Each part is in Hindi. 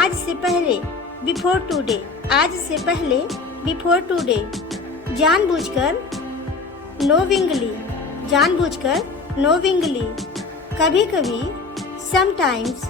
आज से पहले, बिफोर टुडे, आज से पहले, बिफोर टुडे। जानबूझकर, नोविंगली, जानबूझकर, नोविंगली। कभी कभी, समटाइम्स,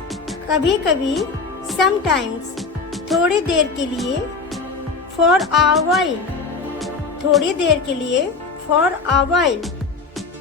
कभी कभी, समटाइम्स। थोड़ी देर के लिए, फॉर अ व्हाइल, थोड़ी देर के लिए, फॉर अ व्हाइल।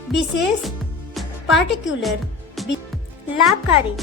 विशेष, पार्टिकुलर। लाभकारी,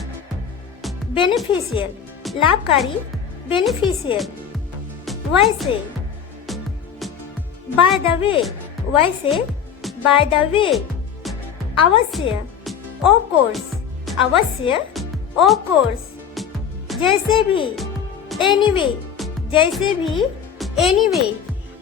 बेनिफिशियल, लाभकारी, बेनिफिशियल। वैसे, बाय द वे, वैसे, बाय द वे। अवश्य, ऑफ कोर्स, अवश्य, ऑफ कोर्स। जैसे भी, एनीवे, जैसे भी, एनीवे।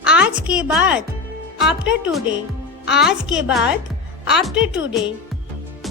आज के बाद, आफ्टर टुडे, आज के बाद, आफ्टर टुडे।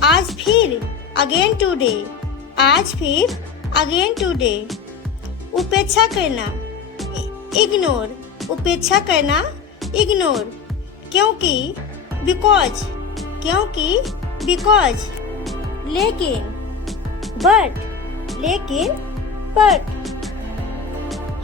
आज फिर, अगेन टुडे, आज फिर, अगेन टुडे। उपेक्षा करना, इग्नोर, उपेक्षा करना, इग्नोर। क्योंकि, बिकॉज, क्योंकि, बिकॉज। लेकिन, बट, लेकिन, बट।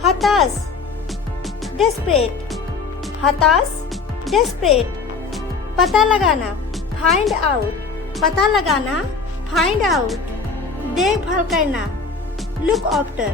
हताश, डेस्परेट, हताश, डेस्परेट। पता लगाना, फाइंड आउट, पता लगाना, फाइंड आउट। देखभाल करना, लुक आफ्टर,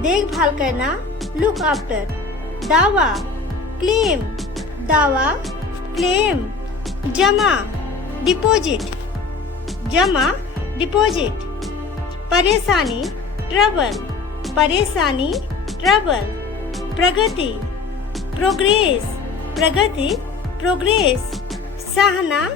देखभाल करना, लुक आफ्टर। दावा, क्लेम, दावा, क्लेम। जमा, डिपॉजिट, जमा, डिपॉजिट। परेशानी, ट्रबल, परेशानी, ट्रबल। प्रगति, प्रोग्रेस, प्रगति, प्रोग्रेस। सहना,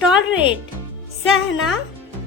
टॉलरेट, सहना,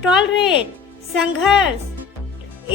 टॉलरेट। संघर्ष,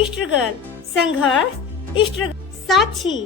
स्ट्रगल, संघर्ष, स्ट्रगल। साक्षी,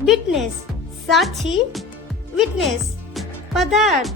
विटनेस, साक्षी, विटनेस। पदार्थ,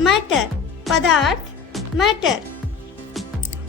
मैटर, पदार्थ, मैटर।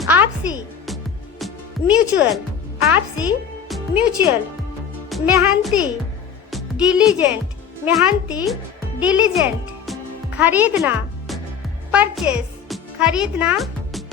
आपसी, म्यूचुअल, आपसी, म्यूचुअल। मेहनती, डिलीजेंट, मेहनती, डिलीजेंट। खरीदना, परचेस, खरीदना,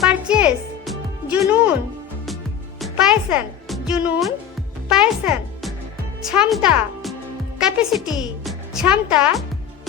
परचेस। जुनून, पैशन, जुनून, पैशन। क्षमता, कैपेसिटी, क्षमता,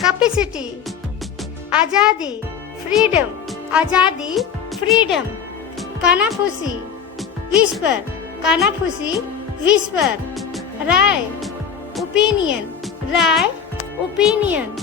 कैपेसिटी। आज़ादी, फ्रीडम, आज़ादी, फ्रीडम। कानाफूसी, विस्पर, कानाफूसी, विस्पर। राय, ओपिनियन, राय, ओपिनियन।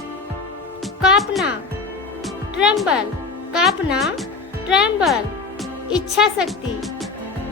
कांपना, ट्रम्बल, कांपना, ट्रम्बल। इच्छा शक्ति,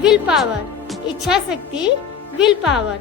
विल पावर, इच्छा शक्ति, विल पावर।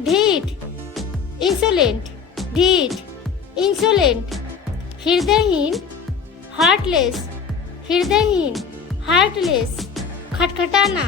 ढीठ, इंसोलेंट, ढीठ, इंसोलेंट। हृदयहीन, हार्टलेस, हृदयहीन, हार्टलेस। खटखटाना,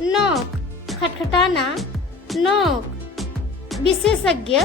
नॉक, खटखटाना, नॉक। विशेषज्ञ,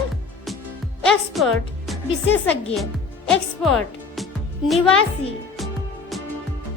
एक्सपर्ट, विशेषज्ञ, एक्सपर्ट। निवासी,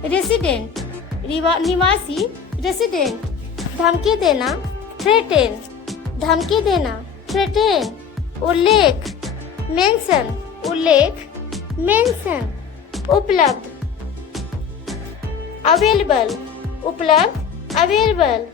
रेसिडेंट, निवासी, रेसिडेंट। धमकी देना, थ्रेटेन, धमकी देना, थ्रेटेन। उल्लेख, मेंशन, उल्लेख, मेंशन। उपलब्ध, अवेलेबल, उपलब्ध, अवेलेबल।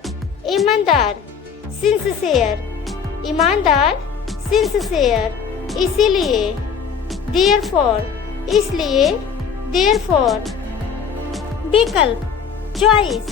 ईमानदार, सिंसियर, ईमानदार, सिंसियर। इसीलिए, देयरफॉर, इसलिए, देयरफॉर। विकल्प, चॉइस।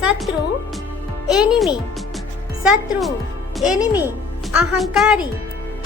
शत्रु, एनिमी, शत्रु, एनिमी। अहंकारी,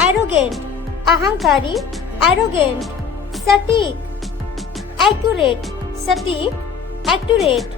एरोगेंट, अहंकारी, एरोगेंट। सटीक, एक्यूरेट, सटीक, accurate.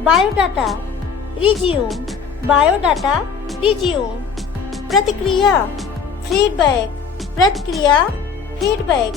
Biodata, resume, biodata, resume. प्रतिक्रिया, फीडबैक, प्रतिक्रिया, फीडबैक।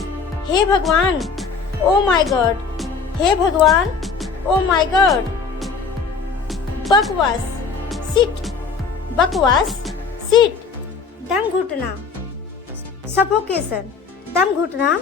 हे भगवान, ओ माय गॉड, हे भगवान, ओ माय गॉड। बकवास, सिट, बकवास, सिट। दम घुटना, सफोकेशन, दम घुटना,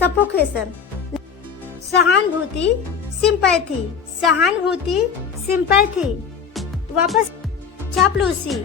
सफोकेशन। सहानुभूति, सिंपैथी, सहानुभूति, सिंपैथी। वापस, चापलूसी,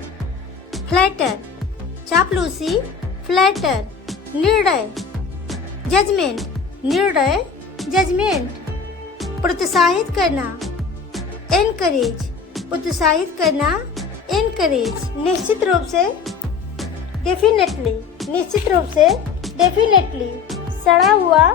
फ्लैटर, चापलूसी, फ्लैटर। निर्णय, जजमेंट, निर्णय, जजमेंट। प्रोत्साहित करना, एनकरेज, प्रोत्साहित करना, एनकरेज। एनकरेज निश्चित रूप से, डेफिनेटली निश्चित रूप से, डेफिनेटली। सड़ा हुआ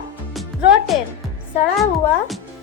रोटेन, सड़ा हुआ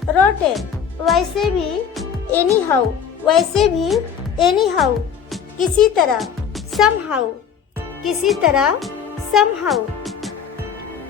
रोटेन। वैसे भी, एनी हाउ, वैसे भी, एनी हाउ। किसी तरह, समहाउ, किसी तरह, समहाउ।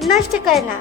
नष्ट करना,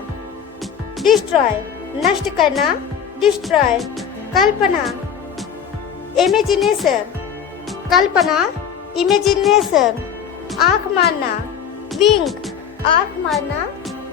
डिस्ट्रॉय, नष्ट करना, डिस्ट्रॉय। कल्पना, इमेजिनेशन, कल्पना, इमेजिनेशन। आँख मारना, विंक, आँख मारना,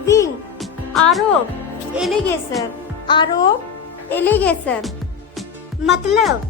विंक। आरोप, एलिगेशन, आरोप, एलिगेशन। मतलब,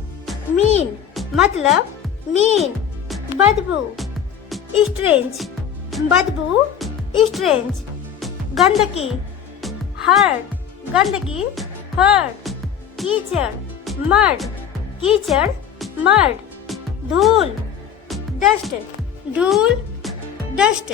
मीन, मतलब, मीन। बदबू, स्ट्रेंज, बदबू, स्ट्रेंज। गंदगी, हर्ट, गंदगी, हर्ट। कीचड़, मड, कीचड़, मड। धूल, डस्ट, धूल, डस्ट।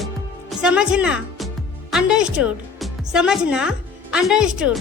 समझना, अंडरस्टूड, समझना, अंडरस्टूड।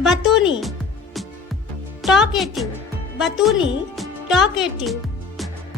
बतूनी, टॉकेटिव, बतूनी, टॉकेटिव।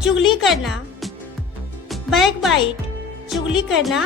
चुगली करना, बैक बाइट, चुगली करना,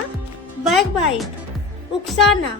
बैक बाइट। उकसाना,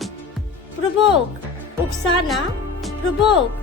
प्रोवोक, उकसाना, प्रोवोक।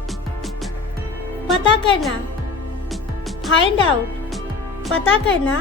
पता करना, फाइंड आउट, पता करना,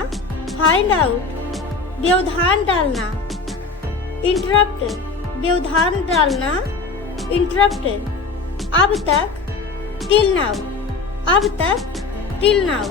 फाइंड आउट। व्यवधान डालना, इंटरप्ट, व्यवधान डालना, इंटरप्ट। अब तक, टिल नाउ, अब तक, टिल नाउ।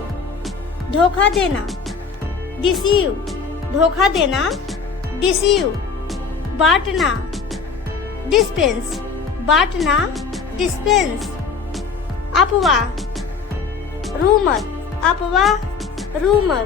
धोखा देना, डिसीव, धोखा देना, डिसीव। बांटना, डिस्पेंस, बांटना, डिस्पेंस। अफवाह, रूमर, अफवाह, रूमर।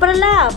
प्रलाप,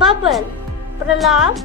बबल, प्रलाप,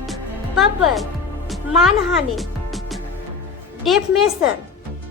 बबल। मानहानि, डेफमेशन,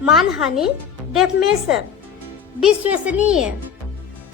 मानहानि, डेफमेशन। विश्वसनीय,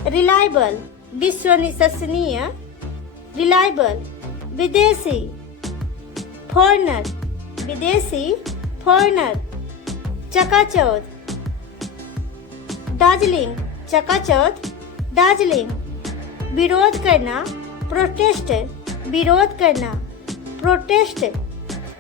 रिलायबल, विश्वसनीय, रिलायबल। विदेशी, फॉरेनर, विदेशी, फॉरेनर। चकाचौंध, दार्जिलिंग, चकाचौंध, दार्जिलिंग। विरोध करना, प्रोटेस्ट, विरोध करना, प्रोटेस्ट।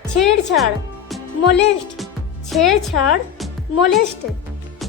छेड़छाड़, मोलेस्ट, छेड़छाड़, मोलेस्ट।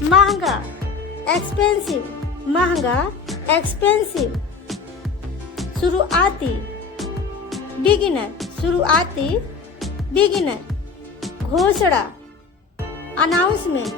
महंगा, एक्सपेंसिव, महंगा, एक्सपेंसिव। शुरुआती, बिगिनर, शुरुआती, बिगिनर। घोषणा, अनाउंसमेंट,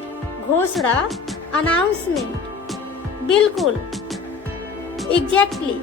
घोषणा, अनाउंसमेंट। बिल्कुल, एग्जैक्टली,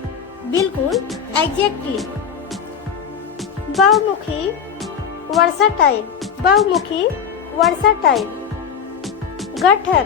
बिल्कुल, एग्जैक्टली। बहुमुखी, वर्साटाइल, बहुमुखी, वर्साटाइल। गठन,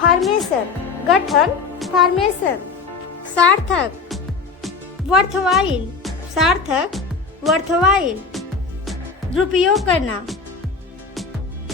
फॉर्मेशन, गठन, फॉर्मेशन। सार्थक, वर्थवाइल, सार्थक, वर्थवाइल। दुरुपयोग करना,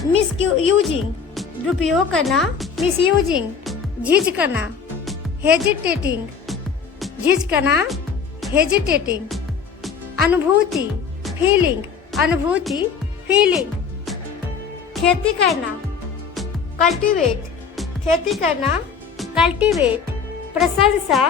मिसयूजिंग, दुरुपयोग करना, मिसयूजिंग। झिझकना, हेजिटेटिंग, झिझकना, हेजिटेटिंग। अनुभूति, फीलिंग, अनुभूति, फीलिंग। खेती करना, कल्टीवेट, खेती करना, कल्टीवेट। प्रशंसा,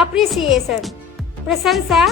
अप्रिसिएशन, प्रशंसा,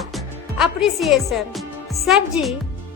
अप्रिसिएशन। सब्जी,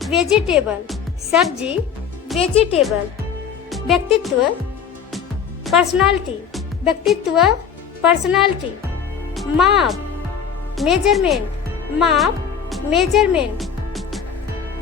वेजिटेबल, सब्जी, वेजिटेबल। व्यक्तित्व, पर्सनालिटी, व्यक्तित्व, पर्सनालिटी। माप, मेजरमेंट, माप, मेजरमेंट।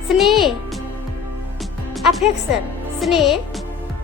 स्नेह, अफेक्शन, स्नेह,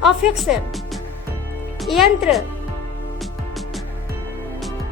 अफेक्शन। यंत्र,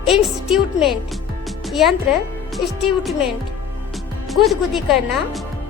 इंस्टीट्यूटमेंट, यंत्र, इंस्टीट्यूटमेंट। गुदगुदी करना,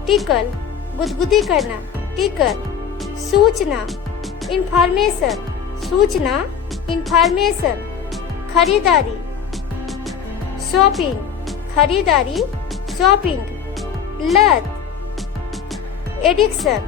टिकल, गुदगुदी करना, टिकल। सूचना, इंफॉर्मेशन, सूचना, इंफॉर्मेशन। खरीदारी, शॉपिंग, खरीदारी, शॉपिंग। लत, एडिक्शन,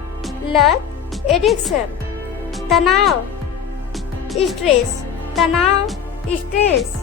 लत, एडिक्शन। तनाव, स्ट्रेस, तनाव, स्ट्रेस।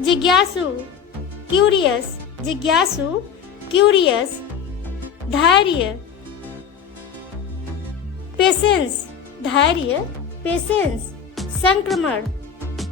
जिज्ञासु, क्यूरियस, जिज्ञासु, क्यूरियस। धैर्य, पेशेंस, धैर्य, पेशेंस, संक्रमण,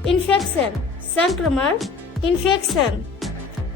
इन्फेक्शन, संक्रमण, इन्फेक्शन,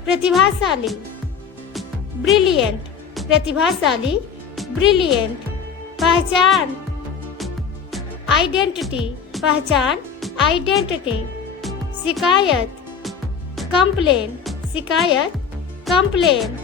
प्रतिभाशाली, ब्रिलियंट, प्रतिभाशाली, ब्रिलियंट, पहचान, आइडेंटिटी, पहचान, आइडेंटिटी, शिकायत, कंप्लेन, शिकायत, कंप्लेन,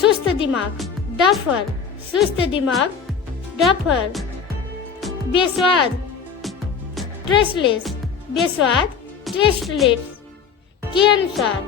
सुस्त दिमाग, डफर, सुस्त दिमाग, डफर, बेस्वाद, ट्रेस्टलेस, बेस्वाद, ट्रेस्टलेस, के अनुसार,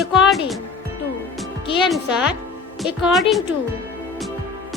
अकॉर्डिंग टू, के अनुसार, अकॉर्डिंग टू,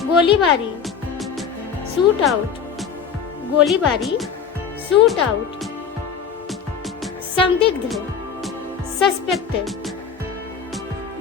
गोलीबारी, शूट आउट, गोलीबारी, शूट आउट, संदिग्ध, सस्पेक्ट,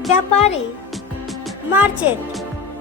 व्यापारी, मर्चेंट,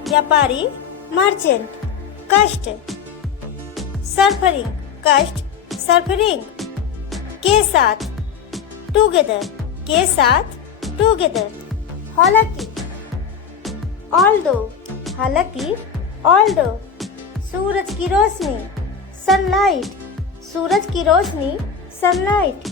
व्यापारी, मर्चेंट, कष्ट, सफरिंग, कष्ट, सफरिंग, के साथ, टुगेदर, के साथ, टुगेदर, हालांकि, ऑल्दो, हालांकि, ऑल्दो, सूरज की रोशनी, सनलाइट, सूरज की रोशनी, सनलाइट,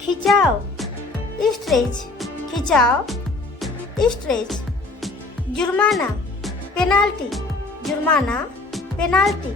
खिंचाव, स्ट्रेच, खिंचाव, स्ट्रेच, जुर्माना, पेनाल्टी, जुर्माना, पेनाल्टी,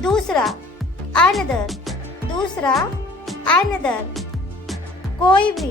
दूसरा, अनदर, दूसरा, अनदर, कोई भी,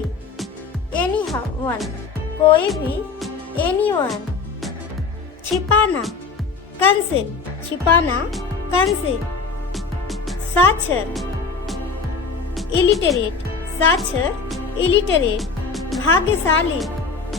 एनी वन, कोई भी, एनी वन, छिपाना, कंसील, छिपाना, कंसील, साक्षर, इलिटरेट, साक्षर, इलिटरेट, भाग्यशाली,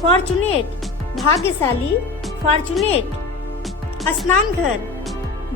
फॉर्चुनेट, भाग्यशाली, फॉर्चुनेट, स्नानघर,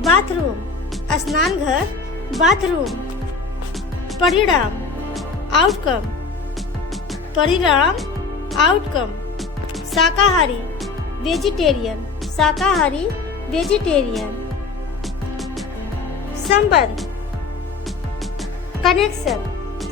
बाथरूम, स्नानघर, बाथरूम, परिणाम, आउटकम, परिणाम, आउटकम, शाकाहारी, वेजिटेरियन, शाकाहारी, वेजिटेरियन, संबंध, कनेक्शन,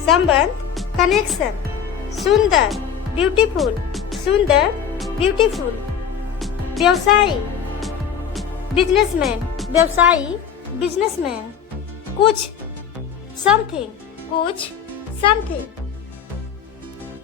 संबंध, कनेक्शन, सुंदर, ब्यूटीफुल, सुंदर, ब्यूटीफुल, व्यवसायी, बिजनेसमैन, व्यवसायी, बिजनेसमैन, कुछ, समथिंग, कुछ, समथिंग,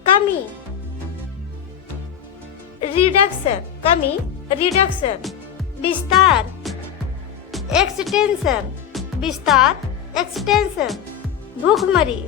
कमी, रिडक्शन, कमी, रिडक्शन, विस्तार, एक्सटेंशन, विस्तार, एक्सटेंशन, भूखमरी,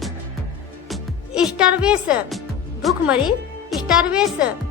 स्टार्वेशन, भूखमरी, स्टार्वेशन,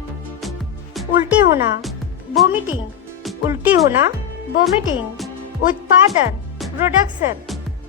उल्टी होना, वोमिटिंग, उल्टी होना, वोमिटिंग, उत्पादन, प्रोडक्शन,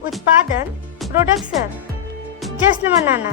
उत्पादन, प्रोडक्शन, जश्न मनाना,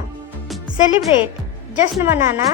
सेलिब्रेट, जश्न मनाना,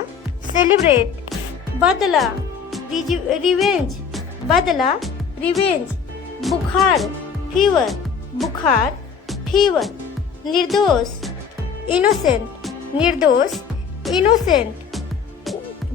सेलिब्रेट, बदला, रिवेंज, बदला, रिवेंज, बुखार, फीवर, बुखार, फीवर, निर्दोष, इनोसेंट, निर्दोष, इनोसेंट,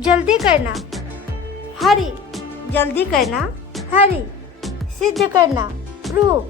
जल्दी करना, हरी, जल्दी करना, हरी, सिद्ध करना, प्रूव,